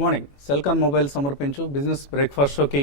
Good morning. Celkon mobile సమర్పించు business breakfast షోకి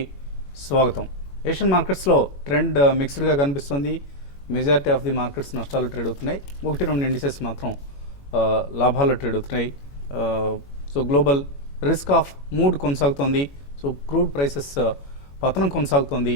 స్వాగతం. ఏషియన్ మార్కెట్స్లో ట్రెండ్ మిక్స్డ్గా కనిపిస్తుంది. మెజారిటీ ఆఫ్ ది మార్కెట్స్ నష్టాలు ట్రేడ్ అవుతున్నాయి. 1-2 ఇండిసెస్ మాత్రం లాభాలు ట్రేడ్ అవుతున్నాయి. So global risk off mood కొనసాగుతోంది. సో క్రూడ్ ప్రైసెస్ పతనం కొనసాగుతోంది.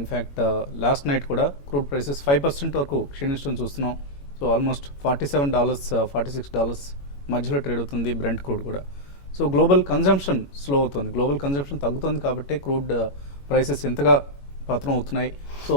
ఇన్ఫ్యాక్ట్ లాస్ట్ నైట్ కూడా క్రూడ్ ప్రైసెస్ 5% వరకు క్షీణించడం చూస్తున్నాం. సో ఆల్మోస్ట్ $47, $46 మధ్యలో ట్రేడ్ అవుతుంది బ్రెంట్ క్రూడ్ కూడా. సో గ్లోబల్ కన్జంప్షన్ స్లో అవుతుంది, గ్లోబల్ కన్జంప్షన్ తగ్గుతుంది కాబట్టి క్రూడ్ ప్రైసెస్ ఎంతగా పతనం అవుతున్నాయి. సో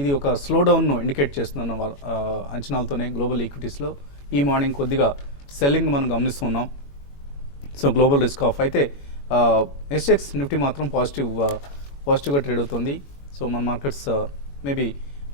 ఇది ఒక స్లో డౌన్ను ఇండికేట్ చేస్తున్న అంచనాలతోనే గ్లోబల్ ఈక్విటీస్లో ఈ మార్నింగ్ కొద్దిగా సెల్లింగ్ మనం గమనిస్తున్నాం. సో గ్లోబల్ రిస్క్ ఆఫ్ అయితే ఎస్ఎక్స్ నిఫ్టీ మాత్రం పాజిటివ్గా ట్రేడ్ అవుతుంది. సో మన మార్కెట్స్ మేబీ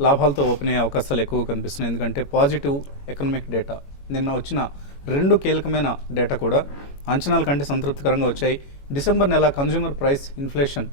లాభాలతో ఓపెన్ అయ్యే అవకాశాలు ఎక్కువ కనిపిస్తున్నాయి. ఎందుకంటే పాజిటివ్ ఎకనామిక్ డేటా నిన్న వచ్చిన 2 కీలకమైన డేటా కూడా అంచనాల కంటే సంతృప్తికరంగా వచ్చాయి. డిసెంబర్ నెల కన్జ్యూమర్ ప్రైస్ ఇన్ఫ్లేషన్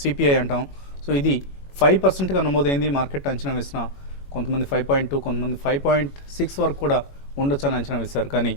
సిపిఐ అంటాం. సో ఇది 5%గా నమోదైంది. మార్కెట్ అంచనా వేసిన కొంతమంది 5.2, కొంతమంది 5.6 వరకు కూడా ఉండొచ్చు అని అంచనా వేశారు. కానీ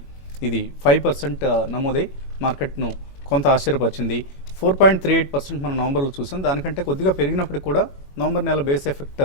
ఇది 5% నమోదై మార్కెట్ను కొంత ఆశ్చర్యపరిచింది. 4.38% మనం నవంబర్లో చూసాం. దానికంటే కొద్దిగా పెరిగినప్పుడు కూడా నవంబర్ నెల బేస్ ఎఫెక్ట్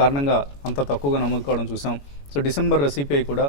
కారణంగా అంత తక్కువగా నమోదు కావడం చూసాం. సో డిసెంబర్ సిపిఐ కూడా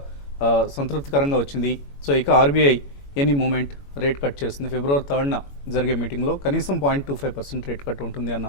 సంతృప్తికరంగా వచ్చింది. సో ఇక RBI any moment rate cut చేస్తుంది. ఫిబ్రవరి 3న జరిగే మీటింగ్లో కనీసం 0.25% రేట్ కట్ ఉంటుంది అన్న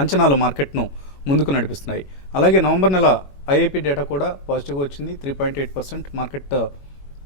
అంచనాలు మార్కెట్ను ముందుకు నడిపిస్తున్నాయి. అలాగే నవంబర్ నెల ఐఐపి డేటా కూడా పాజిటివ్గా వచ్చింది. 3.8%, మార్కెట్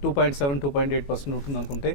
2.8% ఉంటుంది అనుకుంటే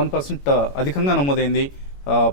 1% అధికంగా నమోదైంది.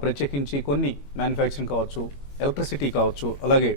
ప్రత్యేకించి కొన్ని మ్యానుఫ్యాక్చరింగ్ కావచ్చు, ఎలక్ట్రిసిటీ కావచ్చు, అలాగే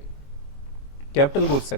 క్యాపిటల్ గూడ్స్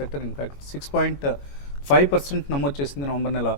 సెక్టర్ ఇన్ఫ్యాక్ట్ 6.5% నమోదు చేసింది నవంబర్ నెల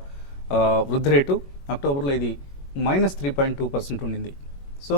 వృద్ధి రేటు. అక్టోబర్లో ఇది -3.2% ఉండింది. సో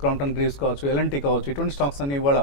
క్రాంప్టన్ గ్రీవ్స్ కావచ్చు, ఎల్ఎన్టీ కావచ్చు, ఇటువంటి స్టాక్స్ అన్ని ఇవాళ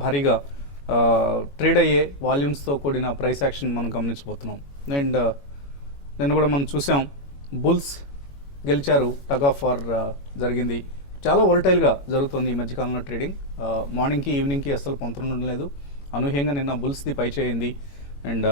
భారీగా ట్రేడ్ అయ్యే వాల్యూమ్స్తో కూడిన ప్రైస్ యాక్షన్ మనం గమనించబోతున్నాం. అండ్ నేను కూడా మనం చూసాం, బుల్స్ గెలిచారు, టగ్ ఆఫ్ వార్ జరిగింది. చాలా వోల్టైల్గా జరుగుతుంది ఈ మధ్యకాలంలో ట్రేడింగ్. మార్నింగ్కి ఈవినింగ్కి అసలు పొంతన ఉండలేదు. అనూహ్యంగా నిన్న బుల్స్ది పై చేయింది. అండ్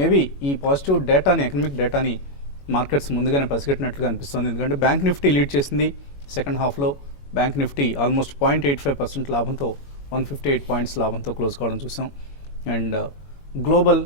మేబీ ఈ పాజిటివ్ డేటాని, ఎకనామిక్ డేటాని మార్కెట్స్ ముందుగానే పసిగట్టినట్లుగా అనిపిస్తుంది. ఎందుకంటే బ్యాంక్ నిఫ్టీ లీడ్ చేసింది సెకండ్ హాఫ్లో. బ్యాంక్ నిఫ్టీ ఆల్మోస్ట్ 0.85% లాభంతో 158 పాయింట్స్ లాభంతో క్లోజ్ కావడం చూసాం. అండ్ గ్లోబల్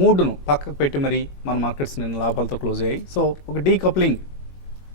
మూడ్ను పక్కకు పెట్టి మరి మన మార్కెట్స్ నిన్న లాభాలతో క్లోజ్ అయ్యాయి. సో ఒక డీకప్లింగ్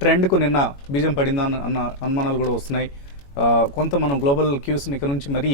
ట్రెండ్కు నిన్న బీజం పడిందా అన్న అనుమానాలు కూడా వస్తున్నాయి. కొంత మనం గ్లోబల్ క్యూస్ని ఇక్కడ నుంచి మరీ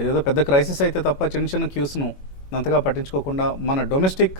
ఏదేదో పెద్ద క్రైసిస్ అయితే తప్ప చిన్న చిన్న క్యూస్ను అంతగా పట్టించుకోకుండా మన డొమెస్టిక్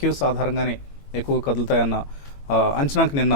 క్యూస్ ఆధారంగానే ఎక్కువ కదులుతాయన్న అంచనాకు నిన్న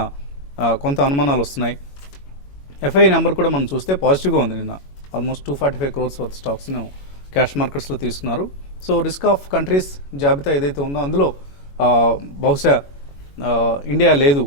కొంత అనుమానాలు వస్తున్నాయి. ఎఫ్ఐ నెంబర్ కూడా మనం చూస్తే పాజిటివ్గా ఉంది. నిన్న ఆల్మోస్ట్ 245 crores వర్త్ స్టాక్స్ను క్యాష్ మార్కెట్స్లో తీసుకున్నారు. సో రిస్క్ ఆఫ్ కంట్రీస్ జాబితా ఏదైతే ఉందో అందులో బహుశా ఇండియా లేదు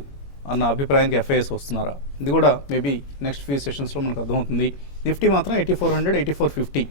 అన్న అభిప్రాయానికి ఎఫ్ఐఎస్ వస్తున్నారా, ఇది కూడా మేబీ నెక్స్ట్ ఫ్యూ సెషన్స్లో మనకు అర్థమవుతుంది. నిఫ్టీ మాత్రం 8400, 8450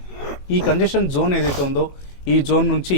ఈ కంజెషన్ జోన్ ఏదైతే ఉందో ఈ జోన్ నుంచి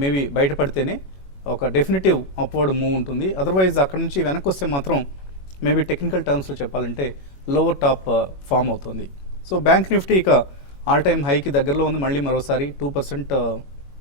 మేబీ బయటపడితేనే ఒక డెఫినెటివ్ అప్వర్డ్ మూవ్ ఉంటుంది. అదర్వైజ్ అక్కడ నుంచి వెనక్కి వస్తే మాత్రం మేబీ టెక్నికల్ టర్మ్స్లో చెప్పాలంటే లోవర్ టాప్ ఫామ్ అవుతుంది. సో బ్యాంక్ నిఫ్టీ ఇక ఆల్ టైమ్ హైకి దగ్గరలో ఉంది. మళ్ళీ మరోసారి 2%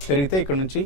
పెరిగితే ఇక్కడ నుంచి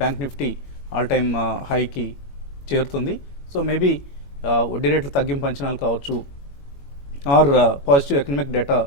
బ్యాంక్ నిఫ్టీ ఆల్ టైమ్ హైకి చేరుతుంది. సో మేబీ వడ్డీ రేట్లు తగ్గింపు అంచనాలు కావచ్చు, ఆర్ పాజిటివ్ ఎకనామిక్ డేటా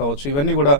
కావచ్చు, ఇవన్నీ కూడా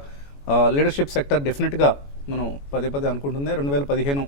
లీడర్షిప్ సెక్టర్ డెఫినెట్గా మనం పదే అనుకుంటుంది. 2015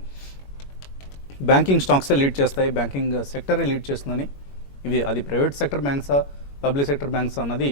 బ్యాంకింగ్ స్టాక్సే లీడ్ చేస్తాయి, బ్యాంకింగ్ సెక్టరే లీడ్ చేస్తుందని. అది ప్రైవేట్ సెక్టర్ బ్యాంక్సా, పబ్లిక్ సెక్టర్ బ్యాంక్స్ అన్నది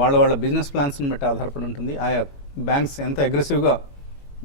వాళ్ళ బిజినెస్ ప్లాన్స్ని బట్టి ఆధారపడి ఉంటుంది. ఆయా బ్యాంక్స్ ఎంత అగ్రెసివ్గా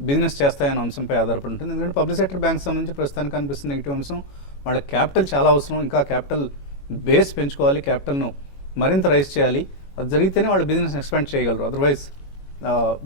బిజినెస్ చేస్తాయనే అంశంపై ఆధారపడి ఉంటుంది. ఎందుకంటే పబ్లిక్ సెక్టర్ బ్యాంక్స్ సంబంధించి ప్రస్తుతానికి కనిపిస్తున్న నెగిటివ్ అంశం, వాళ్ళ క్యాపిటల్ చాలా అవసరం. ఇంకా క్యాపిటల్ బేస్ పెంచుకోవాలి, క్యాపిటల్ను మరింత రైజ్ చేయాలి. అది జరిగితేనే వాళ్ళ బిజినెస్ ఎక్స్పాండ్ చేయగలరు. అదర్వైజ్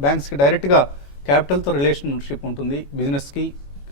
బ్యాంక్స్కి డైరెక్ట్గా క్యాపిటల్తో రిలేషన్షిప్ ఉంటుంది, బిజినెస్కి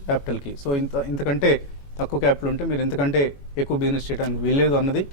క్యాపిటల్కి. సో ఇంతకంటే తక్కువ క్యాపిటల్ ఉంటే మీరు ఎంతకంటే ఎక్కువ బిజినెస్ చేయడానికి వీల్లేదు అన్నది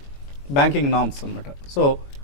బ్యాంకింగ్ నామ్స్ అనమాట. సో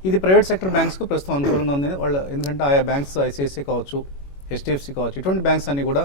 ఇది ప్రైవేట్ సెక్టర్ బ్యాంక్స్కు ప్రస్తుతం అనుకూలంగా ఉంది. ఎందుకంటే ఆయా బ్యాంక్స్ ఐసిఐసిఐ కావచ్చు, హెచ్డిఎఫ్సి కావచ్చు, ఇటువంటి బ్యాంక్స్ అన్ని కూడా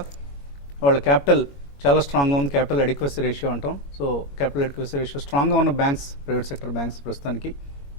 వాళ్ళ క్యాపిటల్ చాలా స్ట్రాంగ్గా ఉంది. క్యాపిటల్ అడిక్వసీ రేషియో అంటాం. సో క్యాపిటల్ అడిక్వసీ రేషియో స్ట్రాంగ్గా ఉన్న బ్యాంక్స్ ప్రైవేట్ సెక్టర్ బ్యాంక్స్ ప్రస్తుతానికి.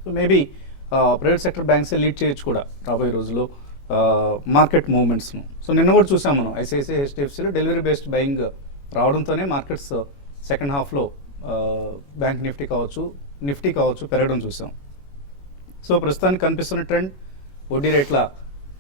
సో మేబీ ప్రైవేట్ సెక్టర్ బ్యాంక్సే లీడ్ చేయొచ్చు కూడా రాబోయే రోజుల్లో మార్కెట్ మూవ్మెంట్స్ను. సో నిన్న కూడా చూసాం మనం ఐసిఐసిఐ, హెచ్డిఎఫ్సిలో డెలివరీ బేస్డ్ బయింగ్ రావడంతోనే మార్కెట్స్ సెకండ్ హాఫ్లో బ్యాంక్ నిఫ్టీ కావచ్చు పెరగడం చూసాం. సో ప్రస్తుతానికి కనిపిస్తున్న ట్రెండ్ వడ్డీ రేట్ల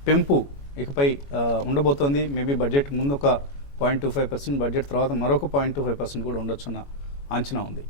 పెంపు ఇకపై ఉండబోతోంది. మేబీ బడ్జెట్ ముందు ఒక 0.25%, బడ్జెట్ తర్వాత మరొక 0.25% కూడా ఉండొచ్చన్న అంచనా ఉంది.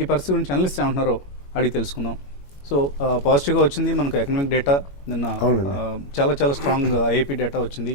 ఈ పరిస్థితి గురించి అనలిస్ట్ ఏమంటున్నారో అడిగి తెలుసుకుందాం. సో పాజిటివ్గా వచ్చింది మనకు ఎకనామిక్ డేటా నిన్న, చాలా చాలా స్ట్రాంగ్ ఐఐపి డేటా వచ్చింది.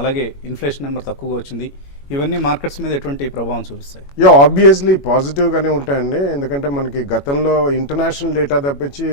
అలాగే ఇన్ఫ్లేషన్ నెంబర్ తక్కువగా వచ్చింది. ఇవన్నీ మార్కెట్స్ మీద ఎటువంటి ప్రభావం చూపిస్తాయి? ఆబ్వియస్లీ పాజిటివ్ గానే ఉంటాయండి. ఎందుకంటే మనకి గతంలో ఇంటర్నేషనల్ డేటా తప్పించి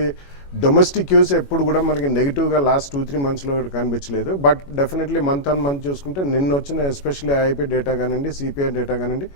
డొమెస్టిక్ యూస్ ఎప్పుడు కూడా మనకి నెగిటివ్ గా లాస్ట్ 2-3 months లో కనిపించలేదు. But definitely month on month చూసుకుంటే నిన్న వచ్చిన ఎస్పెషల్లీ ఐఐపి డేటా కానివ్వండి, సిపిఐ డేటా కానివ్వండి,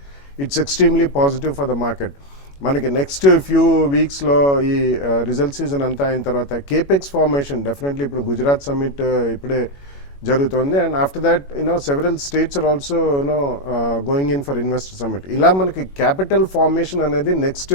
it's extremely positive for the market. మనకి నెక్స్ట్ ఫ్యూ వీక్స్ లో ఈ రిజల్ట్ సీజన్ అంతా అయిన తర్వాత కేపెక్స్ ఫార్మేషన్ డెఫినెట్లీ ఇప్పుడు గుజరాత్ సమ్మిట్ ఇప్పుడే జరుగుతుంది. And after that several states are also going in for investor summit. ఇలా మనకి క్యాపిటల్ ఫార్మేషన్ అనేది నెక్స్ట్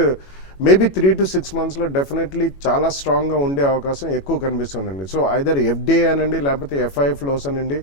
మేబీ 3 to 6 months లో డెఫినెట్లీ చాలా స్ట్రాంగ్ గా ఉండే అవకాశం ఎక్కువ కనిపిస్తుందండి. సో ఐదర్ ఎఫ్డిఐ అనండి లేకపోతే ఎఫ్ఐ ఫ్లోస్ అనండి,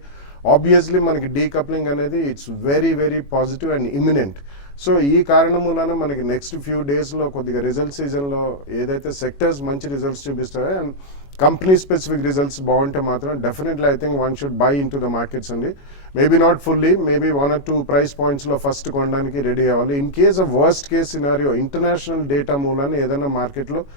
ఆబ్వియస్లీ మనకి డీకప్లింగ్ అనేది it's very very positive and imminent. So ఈ కారణం మూలన మనకి నెక్స్ట్ ఫ్యూ డేస్ లో కొద్దిగా రిజల్ట్ సీజన్ లో ఏదైతే సెక్టర్స్ మంచి రిజల్ట్స్ చూపిస్తాయో అండ్ కంపెనీ స్పెసిఫిక్ రిజల్ట్స్ బాగుంటే మాత్రం definitely I think one should buy in to the markets అండి. Maybe not fully, maybe 1 or 2 price points లో ఫస్ట్ కొనడానికి రెడీ అవ్వాలి. In case of worst case scenario international data మూలాన ఏదైనా market లో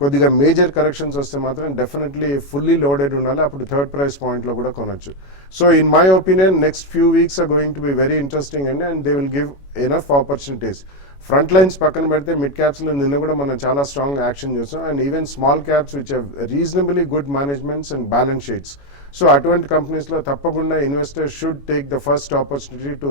కొద్దిగా మేజర్ కరెక్షన్స్ వస్తే మాత్రం డెఫినెట్లీ ఫుల్లీ లోడెడ్ ఉండాలి. అప్పుడు థర్డ్ ప్రైస్ పాయింట్ లో కూడా కొనొచ్చు. So in my opinion next few weeks are going to be very interesting అండి. And they will give enough opportunities. Front lines పక్కన పెడితే మిడ్ క్యాప్స్ లో నిన్న కూడా మనం చాలా స్ట్రాంగ్ యాక్షన్ చూసాం. And even small caps which have reasonably good managements and balance sheets. So అటువంటి కంపెనీస్ లో తప్పకుండా investors should take the first opportunity to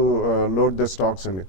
load the stocks అండి.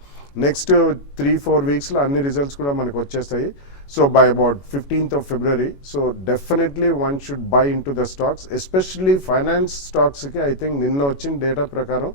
నెక్స్ట్ 3-4 weeks లో అన్ని రిజల్ట్స్ కూడా మనకు వచ్చేస్తాయి. So by about 15th of February, so definitely one should buy in to the stocks, especially finance stocks కి. I think నిన్న వచ్చిన data ప్రకారం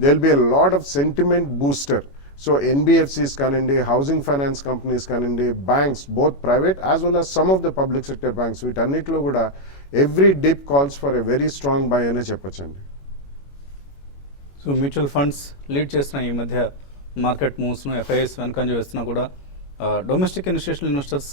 they will be a lot of sentiment booster. So NBFCs కానివ్వండి, housing finance companies కానివ్వండి, banks both private as well as some of the public sector banks, వీటన్నిటిలో కూడా every dip calls for a very strong by అనే చెప్పొచ్చండి. So mutual funds lead చేసిన ఈ మధ్య market మూవ్స్ను FIs వెనకంజ వేస్తున్నా కూడా డొమెస్టిక్ ఇన్స్టిట్యూషనల్ ఇన్వెస్టర్స్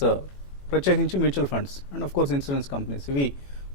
ప్రత్యేకించి mutual funds and of course insurance companies ఇవి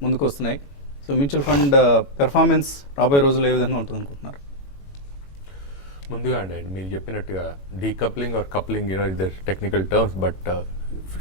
ముందుకు వస్తున్నాయి. సో మ్యూచువల్ ఫండ్ పెర్ఫార్మెన్స్ రాబోయే రోజులు ఏ విధంగా ఉంటుంది అనుకుంటున్నారు? ముందుగా అండి మీరు చెప్పినట్టుగా డీకప్లింగ్ ఆర్ కప్లింగ్ ఇద్దరు technical terms, but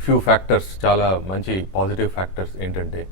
few factors చాలా మంచి పాజిటివ్ ఫ్యాక్టర్స్ ఏంటంటే,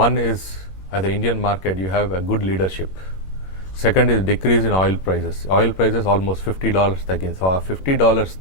one is at the Indian market you have a good leadership. Second is decrease in oil prices. Oil prices almost $50 తగ్గింది. సో ఆ $50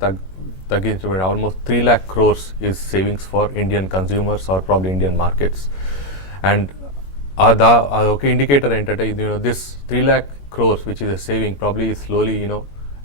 తగ్గించబడి almost 3 lakh crores is savings for Indian consumers or probably Indian markets. And ఒక indicator ఏంటంటే this 3 lakh crores which is a saving probably is slowly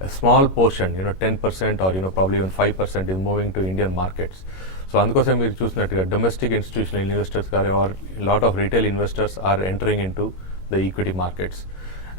a small portion 10% or probably even 5% is moving to Indian markets. So అందుకోసం మీరు చూసినట్టుగా domestic institutional investors కానీ are lot of retail investors are entering in to the equity markets.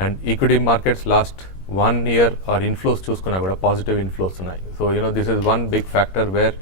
And equity markets last 1 year are inflows చూసుకున్నా కూడా positive inflows ఉన్నాయి. So this is one big factor where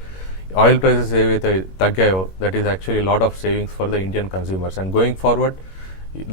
oil prices ఏవైతే తగ్గాయో that is actually lot of savings for the Indian consumers. And going forward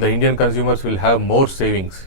the Indian consumers will have more savings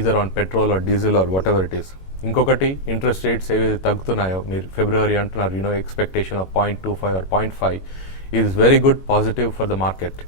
either on petrol or diesel or whatever it is. ఇంకొకటి interest rates ఏవైతే తగ్గుతున్నాయో మీరు ఫిబ్రవరి అంటున్నారు expectation of 0.25 or 0.5 is very good positive for the market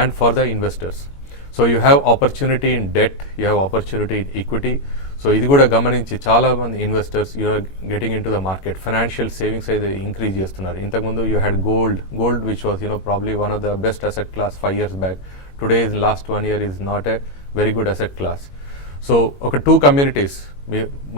and for the investors. So you have opportunity in debt, you have opportunity in equity. So ఇది కూడా గమనించి చాలా మంది investors you are getting in to the market. Financial savings అయితే increase చేస్తున్నారు. ఇంతకుముందు you had gold which was probably one of the best asset class 5 years back. Today is last 1 year is not a very good asset class. So ఒక 2 communities,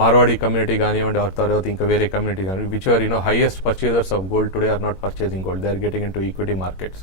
Marwadi community కానివ్వండి ఆ తర్వాత ఇంకా వేరే community కానివ్వండి, which are highest purchasers of gold today are not purchasing gold, they are getting in to equity markets.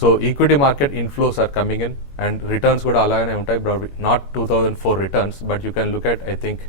So equity market inflows are coming in and returns కూడా అలాగనే ఉంటాయి. Not 2004 returns, but you can look at I think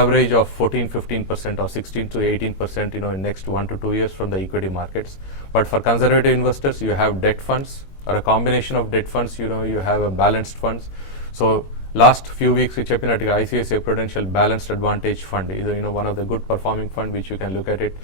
average of 14-15% or 16 to 18% in next 1 to 2 years from the equity markets. But for conservative investors, you have debt funds or a combination of debt funds. You have a balanced funds. So last few weeks చెప్పినట్టుగా ICICI Prudential Balanced Advantage Fund is one of the good performing fund which you can look at it.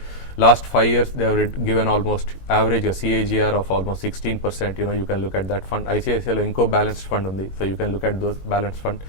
Last 5 years they have given almost average a CAGR of almost 16%. You can look at that fund. ICICI lo inko balanced fund undi, so you can look at those balanced fund.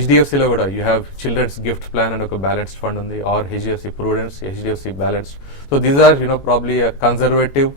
HDFC lo kuda you have children's gift plan and oka balanced fund undi, or HDFC Prudence, HDFC balanced. So these are probably a conservative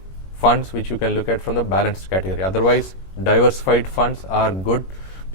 funds which you can look at from the balanced category. Otherwise diversified funds are good.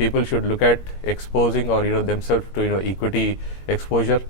People should look at exposing or themselves to equity exposure.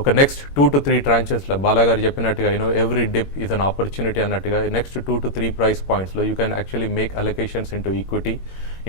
Okay, next 2 to 3 tranches la Bala garu cheppinattuga every dip is an opportunity annattuga next 2 to 3 price points lo you can actually make allocations into equity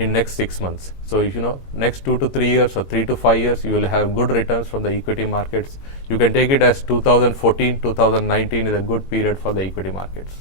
in next 6 months. So if next 2 to 3 years or 3 to 5 years you will have good returns from the equity markets. You can take it as 2014 2019 is a good period for the equity markets.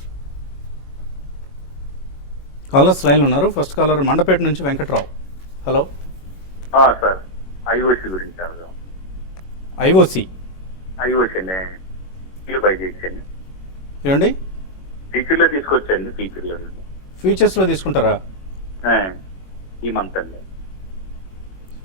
Callers line ఉన్నారు. First caller Mandapeta నుంచి Venkatrao. Hello sir IOC గురించి అడుగుదాం. IOC అండి by చేయండి, ఏమండి టీచర్లో తీసుకొచ్చండి, టీచర్లో futures లో తీసుకుంటారా? ఈ మంత్ అండి.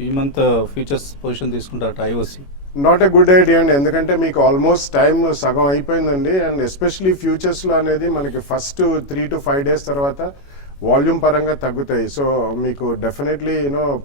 ఈ మంత్ ఫ్యూచర్స్ పొజిషన్ తీసుకుంటారట IOC. Not a good idea అండి, ఎందుకంటే మీకు ఆల్మోస్ట్ టైం సగం అయిపోయిందండి. అండ్ ఎస్పెషలీ ఫ్యూచర్స్లో అనేది మనకి ఫస్ట్ 3 to 5 days తర్వాత వాల్యూమ్ పరంగా తగ్గుతాయి. సో మీకు డెఫినెట్లీ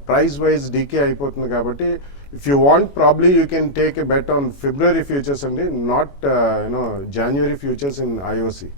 ప్రైస్ వైజ్ డీకే అయిపోతుంది. కాబట్టి if you want probably you can take a bet on February futures అండి, not January futures in IOC.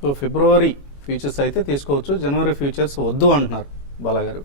So February futures అయితే తీసుకోవచ్చు, జనవరి ఫ్యూచర్స్ వద్దు అంటున్నారు బాలాగారు.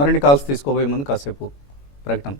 మరిన్ని కాల్స్ తీసుకోబోయే ముందు కాసేపు ప్రకటన.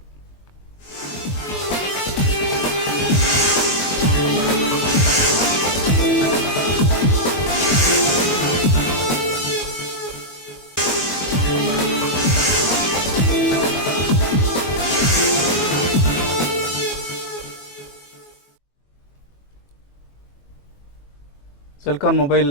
సెల్కాన్ మొబైల్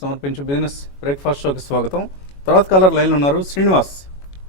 సమర్పించు బిజినెస్ బ్రేక్ఫాస్ట్ షోకి స్వాగతం. తర్వాత కాలర్ లైన్ ఉన్నారు Srinivas.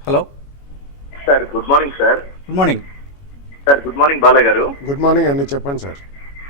Hello sir, good morning sir. Good morning sir, good morning Bala garu. Good morning అండి, చెప్పండి సార్.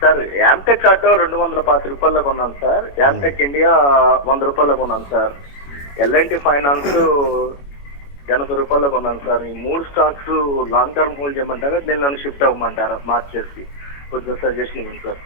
సార్, యామ్టెక్ ఆటో 210 రూపాయల్లో కొన్నాను సార్. యామ్టెక్ ఇండియా 100 రూపాయల్లో కొన్నాను సార్. ఎల్ఎన్టీ ఫైనాన్స్ 80 రూపాయల్లో కొన్నాను సార్. ఈ 3 స్టాక్స్ లాంగ్ టర్మ్ హోల్డ్ చేయమంటారా, నేను నన్ను షిఫ్ట్ అవ్వమంటారా మార్చేసి? కొద్దిగా సజెషన్ ఇవ్వండి sir.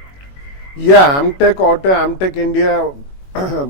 Yeah, Amtek auto, Amtek India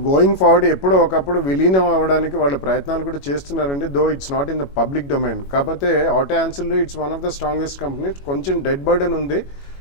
going forward ఎప్పుడో ఒకప్పుడు విలీనం అవ్వడానికి వాళ్ళ ప్రయత్నాలు కూడా చేస్తున్నారండి, though it's not in the public domain. కాకపోతే ఆటో యాన్సిల్లో it's one of the strongest company. కొంచెం డెడ్ బర్డెన్ ఉంది,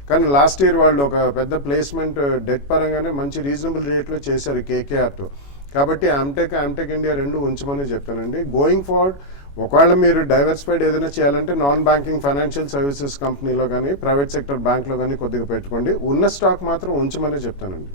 కానీ లాస్ట్ ఇయర్ వాళ్ళు ఒక పెద్ద ప్లేస్మెంట్ డెట్ పరంగానే మంచి రీజనబుల్ రేట్లో చేశారు కేకేఆర్తో. కాబట్టి ఆమ్టెక్ ఇండియా రెండు ఉంచమని చెప్తానండి. గోయింగ్ ఫార్వర్డ్ ఒకవేళ మీరు డైవర్సిఫైడ్ ఏదైనా చేయాలంటే నాన్ బ్యాంకింగ్ ఫైనాన్షియల్ సర్వీసెస్ కంపెనీలో కానీ ప్రైవేట్ సెక్టర్ బ్యాంక్లో కానీ కొద్దిగా పెట్టుకోండి. ఉన్న స్టాక్ మాత్రం ఉంచమని చెప్తానండి.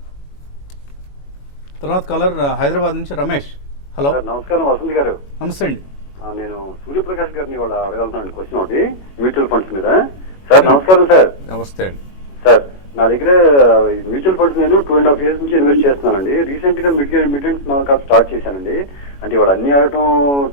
తర్వాత కాలర్ హైదరాబాద్ నుంచి రమేష్. హలో నమస్కారం వసంత్ గారు. నమస్తే అండి. నేను సూర్యప్రకాష్ గారిని వాళ్ళ అడగాల్సిన క్వశ్చన్ ఒకటి మ్యూచువల్ ఫండ్స్ మీద. సార్ నమస్కారం సార్. నమస్తే అండి. సార్, నా దగ్గర మ్యూచువల్ ఫండ్స్ నేను 2.5 years నుంచి ఇన్వెస్ట్ చేస్తున్నానండి. రీసెంట్ గా mid and small cap start చేశానండి. అంటే ఇవాళ అన్ని ఆడటం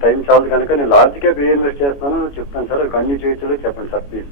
టైం చాలు కనుక నేను లార్జ్ క్యాప్ ఏ ఇన్వెస్ట్ చేస్తానో చెప్తాను సార్. కంటిన్యూ చేయొచ్చో చెప్పండి sir please.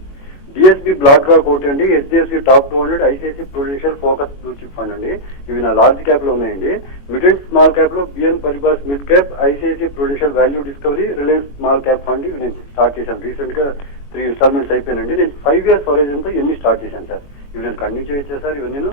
DSP BlackRock ఒకటి అండి, HDFC top 200, ICICI Prudential focus blue chip fund అండి. ఇవి నా లార్జ్ క్యాప్ లో ఉన్నాయండి. మిడ్ అండ్ స్మాల్ క్యాప్ లో BNP Paribas mid cap, ICICI Prudential value discovery, Reliance small cap fund ఇవి నేను స్టార్ట్ చేశాను. రీసెంట్ గా 3 installments అయిపోయానండి. నేను 5 years హొరైజన్ తో ఎన్ని స్టార్ట్ చేశాను సార్. ఇవి నేను కంటిన్యూ చేయొచ్చా సార్ ఇవి నేను?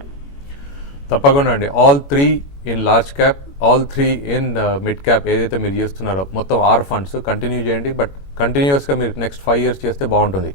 తప్పకుండా అండి. All 3 in large cap, all 3 in mid cap ఏదైతే మీరు చేస్తున్నారో మొత్తం 6 ఫండ్స్ కంటిన్యూ చేయండి. బట్ కంటిన్యూస్ గా మీరు నెక్స్ట్ 5 years చేస్తే బాగుంటుంది.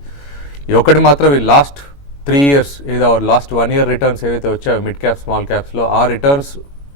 ఈ ఒకటి మాత్రం ఈ లాస్ట్ 3 years ఏదో లాస్ట్ 1 year రిటర్న్స్ ఏవైతే వచ్చాయో మిడ్ క్యాప్ స్మాల్ క్యాప్స్ లో, ఆ రిటర్న్స్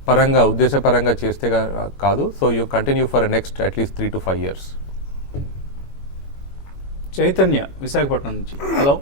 పరంగా ఉద్దేశపరంగా చేస్తే కాదు. So you continue for next at least 3 to 5 years. Chaitanya Visakhapatnam నుంచి. Hello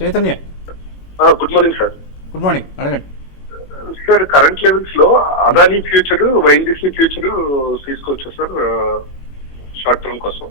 Chaitanya. Good morning sir. Good morning, అడగండి సార్. కరెంట్ లెవెల్స్ లో అదానీ ఫ్యూచర్, వైఎన్డీసీ ఫ్యూచర్ తీసుకోవచ్చు సార్ షార్ట్ టర్మ్ కోసం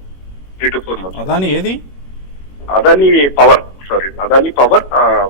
3 to 4 months. అదాని ఏది? Adani power, sorry Adani power,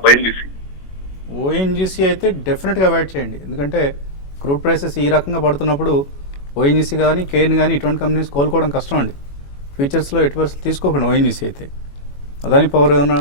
ONGC. ONGC అయితే డెఫినెట్గా అవాయిడ్ చేయండి. ఎందుకంటే క్రూడ్ ప్రైసెస్ ఈ రకంగా పడుతున్నప్పుడు ఓఎన్జీసీ కానీ కేఎన్ కానీ ఇటువంటి కంపెనీస్ కోలుకోవడం కష్టం అండి. ఫ్యూచర్స్లో ఎటువంటి తీసుకోకండి ఓఎన్జీసీ అయితే. అదానీ పవర్ ఏదైనా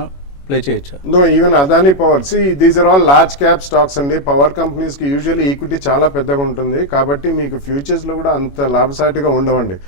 ప్లే చేయొచ్చా? No, even Adani power, these are all large cap stocks అండి. పవర్ కంపెనీస్ కి యూజువల్లీ ఈక్విటీ చాలా పెద్దగా ఉంటుంది కాబట్టి మీకు ఫ్యూచర్స్ లో కూడా అంత లాభసాటిగా ఉండవండి.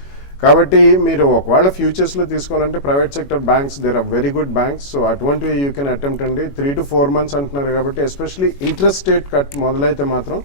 కాబట్టి మీరు ఒకవేళ ఫ్యూచర్స్ లో తీసుకోవాలంటే private sector banks, there are very good banks, so అటువంటివి యూ కెన్ అటెంప్ట్ అండి. 3 to 4 months అంటున్నారు కాబట్టి ఎస్పెషల్లీ ఇంట్రెస్ట్ రేట్ కట్ మొదలైతే మాత్రం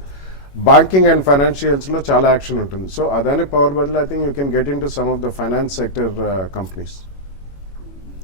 బ్యాంకింగ్ అండ్ ఫైనాన్షియల్స్ లో చాలా యాక్షన్ ఉంటుంది. సో అదానీ పవర్ బదులు I think you can get in to some of the finance sector companies.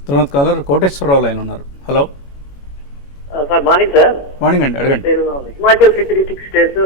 తర్వాత కాలర్ కోటేశ్వరరావు లైన్ ఉన్నారు. Hello, sir morning sir. Morning అండి, అడగండి. నేను హిమాచల్ ఫ్యూచరిస్టిక్ స్టేట్స్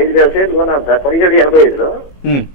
5,000 షేర్లు కొన్నాను సార్ 1785లో.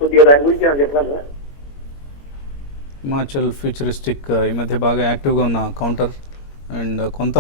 కొద్దిగా దాని గురించి ఏమైనా చెప్పాలి సార్? హిమాచల్ ఫ్యూచరిస్టిక్ ఈ మధ్య బాగా యాక్టివ్గా ఉన్న కౌంటర్ అండ్ కొంత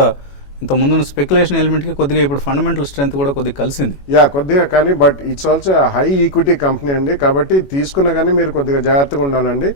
ఇంత ముందు స్పెక్యులేషన్ ఎలిమెంట్కి కొద్దిగా ఇప్పుడు ఫండమెంటల్ స్ట్రెంత్ కూడా కొద్దిగా కలిసింది. యా, కొద్దిగా, కానీ but it's also high equity company అండి కాబట్టి తీసుకున్నా కానీ మీరు కొద్దిగా జాగ్రత్తగా ఉండాలండి.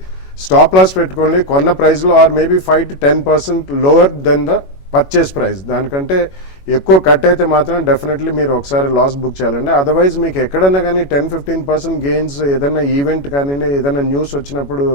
స్టాప్ లాస్ పెట్టుకోండి కొన్న ప్రైస్ లో, or maybe 5 to 10% lower than the purchase price. దానికంటే ఎక్కువ కట్ అయితే మాత్రం డెఫినెట్లీ మీరు ఒకసారి లాస్ బుక్ చేయాలండి. అదర్వైజ్ మీకు ఎక్కడైనా కానీ 10-15% గెయిన్స్, ఏదైనా ఈవెంట్ కానీ ఏదైనా న్యూస్ వచ్చినప్పుడు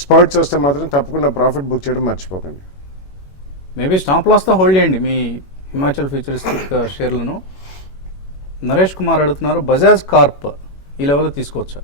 స్పర్ట్స్ వస్తే మాత్రం తప్పకుండా ప్రాఫిట్ బుక్ చేయడం మర్చిపోకండి. మేబీ స్టాప్ లాస్తో హోల్డ్ చేయండి మీ హిమాచల్ ఫ్యూచరిస్టిక్ షేర్లను. నరేష్ కుమార్ అడుగుతున్నారు, బజాజ్ కార్ప్ ఈ లెవెల్లో తీసుకోవచ్చా?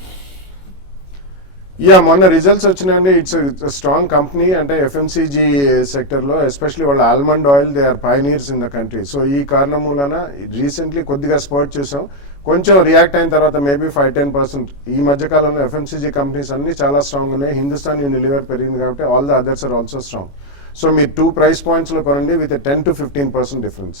యా, మొన్న రిజల్ట్స్ వచ్చినాయండి. ఇట్స్ స్ట్రాంగ్ కంపెనీ, అంటే ఎఫ్ఎంసీజీ సెక్టర్ లో ఎస్పెషల్లీ వాళ్ళ almond oil, they are pioneers in the country. So ఈ కారణం మూలన రీసెంట్లీ కొద్దిగా స్పర్ట్ చూసాం. కొంచెం రియాక్ట్ అయిన తర్వాత మేబీ 5-10%. ఈ మధ్య కాలంలో ఎఫ్ఎంసీజీ కంపెనీస్ అన్ని చాలా స్ట్రాంగ్ ఉన్నాయి. హిందుస్థాన్ యూనిలివర్ పెరిగింది కాబట్టి all the others are also strong. So మీరు 2 price points లో కొనండి with 10 to 15% difference.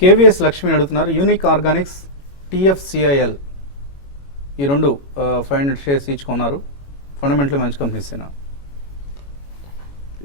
KVS Lakshmi అడుగుతున్నారు, యూనిక్ ఆర్గానిక్స్, టిఎఫ్సిఐఎల్ ఈ రెండు 500 షేర్స్ ఈచ్ కొన్నారు. ఫండమెంటల్ మంచి companies.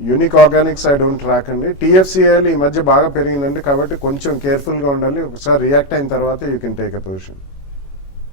Unique Organics I don't track అండి. టిఎఫ్సిఐఎల్ ఈ మధ్య బాగా పెరిగిందండి కాబట్టి కొంచెం కేర్ఫుల్ గా ఉండాలి. ఒకసారి రియాక్ట్ అయిన తర్వాత you can take a position.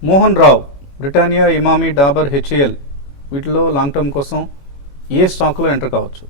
Mohan Rao, Britannia, Emami, Dabur, HAL వీటిలో లాంగ్ టర్మ్ కోసం ఏ స్టాక్ లో ఎంటర్ కావచ్చు?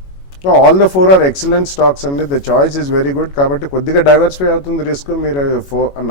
All the 4 are excellent stocks అండి. The choice is very good కాబట్టి కొద్దిగా డైవర్సిఫై అవుతుంది రిస్క్. మీరు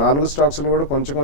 4 స్టాక్స్ లో కూడా కొంచెం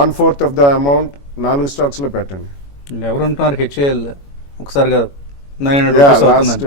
1/4 ఆఫ్ ద అమౌంట్ 4 స్టాక్స్ లో పెట్టండి. ఎవరు అంటున్నారు హెచ్ఏఎల్ ఒకసారిగా 900 లాస్ట్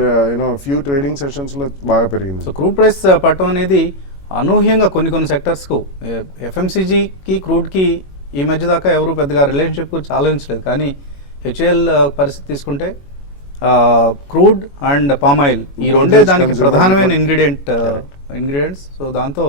ఫ్యూ ట్రేడింగ్ సెషన్స్ లో బాగా పెరిగింది. సో క్రూడ్ ప్రైస్ పట్టడం అనేది అనూహ్యంగా కొన్ని సెక్టర్స్ కు, ఎఫ్ఎంసీజీ కి క్రూడ్ కి ఈ మధ్య దాకా ఎవరు పెద్దగా రిలేషన్షిప్ ఆలోచించలేదు. కానీ హెచ్ఏఎల్ పరిస్థితి తీసుకుంటే క్రూడ్ అండ్ పామ్ ఆయిల్ ఈ రెండే దానికి ప్రధానమైన ఇంగ్రీడియంట్స్. సో దాంతో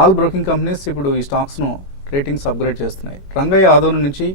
ఆల్ బ్రోకింగ్ కంపెనీస్ ఇప్పుడు ఈ స్టాక్స్ ను రేటింగ్స్ అప్గ్రేడ్ చేస్తున్నాయి. రంగయ్య ఆదోని నుంచి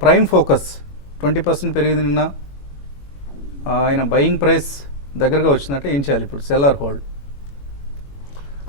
ప్రైమ్ ఫోకస్ 20% పెరిగింది నిన్న. ఆయన బయింగ్ ప్రైస్ దగ్గరగా వచ్చినట్టు ఏం చేయాలి ఇప్పుడు? Sell or hold?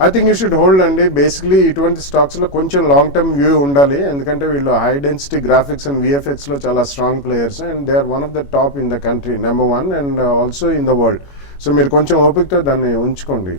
I think you should hold అండి. బేసిక్లీ ఇటువంటి స్టాక్స్ లో కొంచెం లాంగ్ టర్మ్ వ్యూ ఉండాలి. ఎందుకంటే వీళ్ళు high density graphics and VFX లో చాలా strong players and they are one of the top in the country, number 1 and also in the world. So మీరు కొంచెం ఓపికతో దాన్ని ఉంచుకోండి.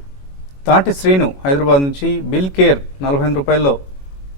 తాటి శ్రీను హైదరాబాద్ నుంచి, బిల్ కేర్ 45 రూపాయల్లో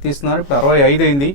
తీస్తున్నారు, ఇప్పుడు 65 అయింది,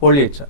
హోల్డ్ చేయొచ్చా?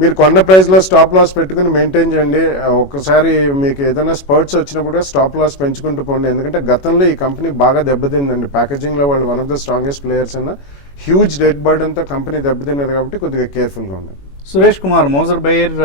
మీరు కొన్న ప్రైస్ లో స్టాప్ లాస్ పెట్టుకుని మెయింటైన్ చేయండి. ఒకసారి మీకు ఏదైనా స్పర్ట్స్ వచ్చినప్పుడు స్టాప్ లాస్ పెంచుకుంటూ పోండి. ఎందుకంటే గతంలో ఈ కంపెనీ బాగా దెబ్బతిందండి. ప్యాకేజింగ్ లో వాళ్ళు one of the strongest players అన్న హ్యూజ్ డెట్ బర్డెన్ తో కంపెనీ దెబ్బతిన్నారు కాబట్టి కొద్దిగా కేర్ఫుల్ గా ఉండండి. సురేష్ కుమార్, మోజర్ బైర్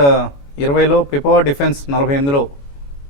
20లో, పిపవా డిఫెన్స్ 48లో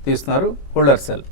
తీస్తున్నారు, hold or sell?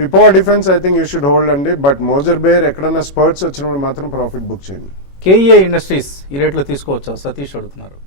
Pipavav defence I think you should hold అండి. బట్ మోజర్ బైర్ ఎక్కడైనా స్పర్ట్స్ వచ్చినప్పుడు మాత్రం ప్రాఫిట్ బుక్ చేయండి. కేఈఏ ఇండస్ట్రీస్ ఈ రేట్లో తీసుకోవచ్చా? సతీష్ అడుగుతున్నారు.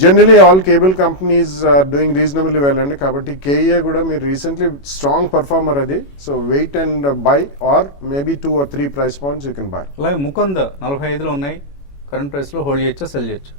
Generally all cable companies are doing reasonably well అండి కాబట్టి కేఈఏ కూడా మీరు రీసెంట్లీ స్ట్రాంగ్ పర్ఫార్మర్ అది. So wait and buy or maybe 2 or 3 price points you can buy. అలాగే ముకుంద్ 45లో ఉన్నాయి, కరెంట్ ప్రైస్ లో హోల్డ్ చేయొచ్చా, సెల్ చేయొచ్చా?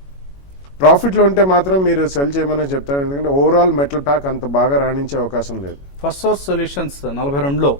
ప్రాఫిట్ లో ఉంటే మాత్రం మీరు సెల్ చేయమని చెప్తారు. ఎందుకంటే ఓవరాల్ మెటల్ ప్యాక్ అంత బాగా రాణించే అవకాశం లేదు. ఫస్ట్ సోర్స్ సొల్యూషన్స్ 42లో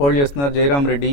హోల్డ్ చేస్తున్నారు, Jayaram Reddy,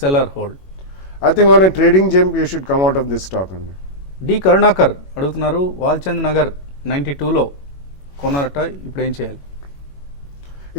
sell or hold? I think on trading jump you should come out of this stock అండి. డి కరుణాకర్ అడుగుతున్నారు, వాల్చంద్ నగర్ 92లో కొన్నారట, ఇప్పుడు ఏం చేయాలి?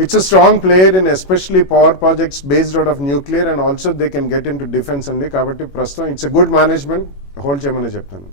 It's a strong player in especially power projects based out of nuclear and also they can get into defense అండి కాబట్టి ప్రస్తుతం it's a good management, hold చేయమని చెప్తాను.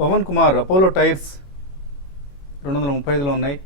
పవన్ కుమార్, అపోలో టైర్స్ 235లో ఉన్నాయి,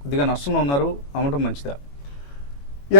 కొద్దిగా నష్టంలో ఉన్నారు, అమ్మటం మంచిదా?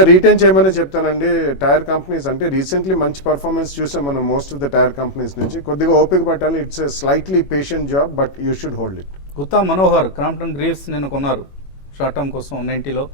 రీటైన్ చేయమని చెప్తానండి. టైర్ కంపెనీస్ అంటే రీసెంట్లీ మంచి పర్ఫార్మెన్స్ చూసాం మనం most of the tyre companies నుంచి. కొద్దిగా ఓపిక పట్టాలి. It's slightly patient job but you should hold it. Gutta Manohar, Crompton Greaves నేను కొన్నారు, షార్ట్ టర్మ్ కోసం 190లో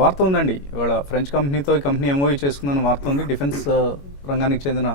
వార్త ఉందండి. ఇవాళ ఫ్రెంచ్ కంపెనీతో ఈ కంపెనీ ఎంఓయూ చేసుకుందని వార్త ఉంది. డిఫెన్స్ రంగానికి చెందిన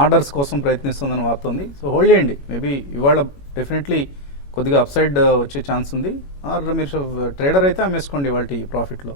ఆర్డర్స్ కోసం ప్రయత్నిస్తుందని వార్త ఉంది. సో హోల్డ్ చేయండి. మేబీ ఇవాళ డెఫినెట్లీ కొద్దిగా అప్సైడ్ వచ్చే ఛాన్స్ ఉంది. ఆర్ మీరు ట్రేడర్ అయితే అమ్మేసుకోండి వాటి ప్రాఫిట్లో.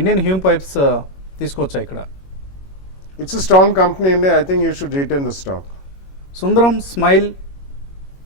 ఇండియన్ హ్యూమ్ పైప్స్ తీసుకోవచ్చా ఇక్కడ? ఇట్స్ స్ట్రాంగ్ కంపెనీ అండి. I think you should retain the stock. Sundaram smile,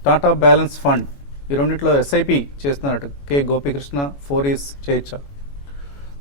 Tata balance fund ఈ రెండిట్లో ఎస్ఐపి చేస్తున్నట్టు కె గోపీకృష్ణ 4 చేయొచ్చా?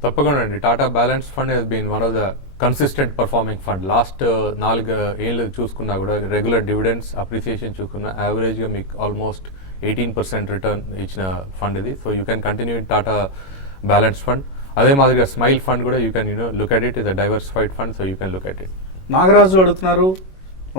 తప్పకుండా అండి. Tata balance fund has been one of the consistent performing fund. Last 4 ఏళ్ళు చూసుకున్నా కూడా రెగ్యులర్ డివిడెండ్స్ అప్రిసియేషన్ చూసుకున్నా యావరేజ్గా మీకు ఆల్మోస్ట్ 18% రిటర్న్ ఇచ్చిన ఫండ్ ఇది. So you can continue Tata balance fund. అదే మాదిరిగా స్మైల్ ఫండ్ కూడా you can look at it. Is a diversified fund, so you can look at it. Nagaraju అడుగుతున్నారు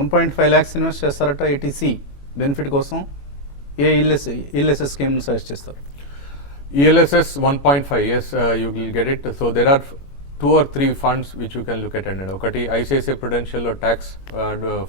1.5 lakhs ఇన్వెస్ట్ చేస్తారట ఏటీసీ బెనిఫిట్ కోసం. ఏ ఈఎల్ఎస్ఎస్ స్కీమ్ సజెస్ట్ చేస్తారు? ELSS 1.5, yes, you will get it. So there are 2 or 3 funds which you can look at. And ఒకటి ICICI Prudential లో tax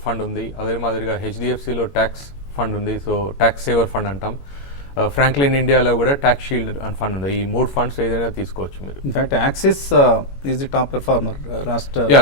fund ఉంది. అదే మాదిరిగా HDFC లో ట్యాక్స్ ఫండ్ ఉంది. సో ట్యాక్స్ సేవర్ ఫండ్ అంటాం. Franklin ఇండియాలో కూడా ట్యాక్స్ షీల్డ్ అండ్ ఫండ్ ఉంది. ఈ 3 ఫండ్స్ ఏదైనా తీసుకోవచ్చు మీరు. In fact axis is the top performer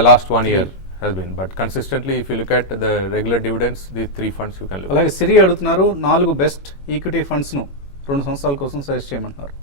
last 1 year has been, but consistently if you look at the regular dividends, these 3 funds you can look అలాగే at. సిరి అడుగుతున్నారు 4 best equity funds ను 2 సంవత్సరాల కోసం సజెస్ట్ చేయమంటున్నారు.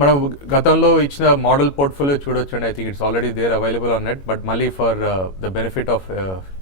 మనం గతంలో ఇచ్చిన మోడల్ పోర్ట్ఫోలియో చూడొచ్చు అండి. I think it's already there available on net, but మళ్ళీ for the benefit of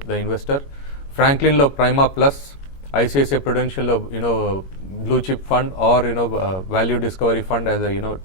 the investor, Franklin లో ప్రైమా ప్లస్, ఐసిఐసిఐ ప్రుడెన్షియల్ లో blue chip fund or value discovery fund as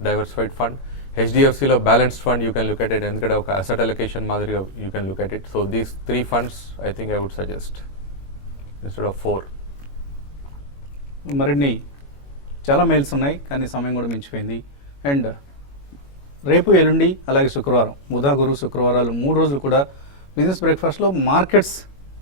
diversified fund, HDFC లో balanced fund you can look at it. ఎందుకంటే ఒక asset allocation మాదిరిగా you can look at it. So these 3 funds I think I would suggest instead of 4. మరిన్ని చాలా mails ఉన్నాయి కానీ సమయం కూడా మించిపోయింది. అండ్ రేపు ఎల్లుండి అలాగే శుక్రవారం, బుధ గురు శుక్రవారాలు 3 రోజులు కూడా బిజినెస్ బ్రేక్ఫాస్ట్లో మార్కెట్స్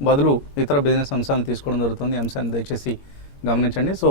బదులు ఇతర బిజినెస్ అంశాలను తీసుకోవడం జరుగుతుంది. అంశాన్ని దయచేసి గమనించండి. సో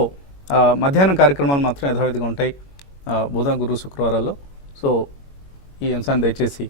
మధ్యాహ్నం కార్యక్రమాలు మాత్రం యథావిధిగా ఉంటాయి బుధ గురు శుక్రవారాల్లో. సో ఈ అంశాన్ని దయచేసి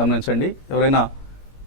గమనించండి. ఎవరైనా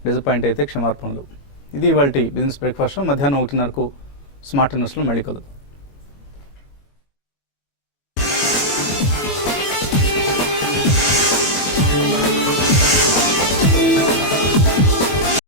డిసప్పాయింట్ అయితే క్షమార్పణలు. ఇది ఇవాళ బిజినెస్ బ్రేక్ఫాస్ట్లో. మధ్యాహ్నం 1:30కు స్మార్ట్ న్యూస్లో మళ్ళీ కలుద్దాం.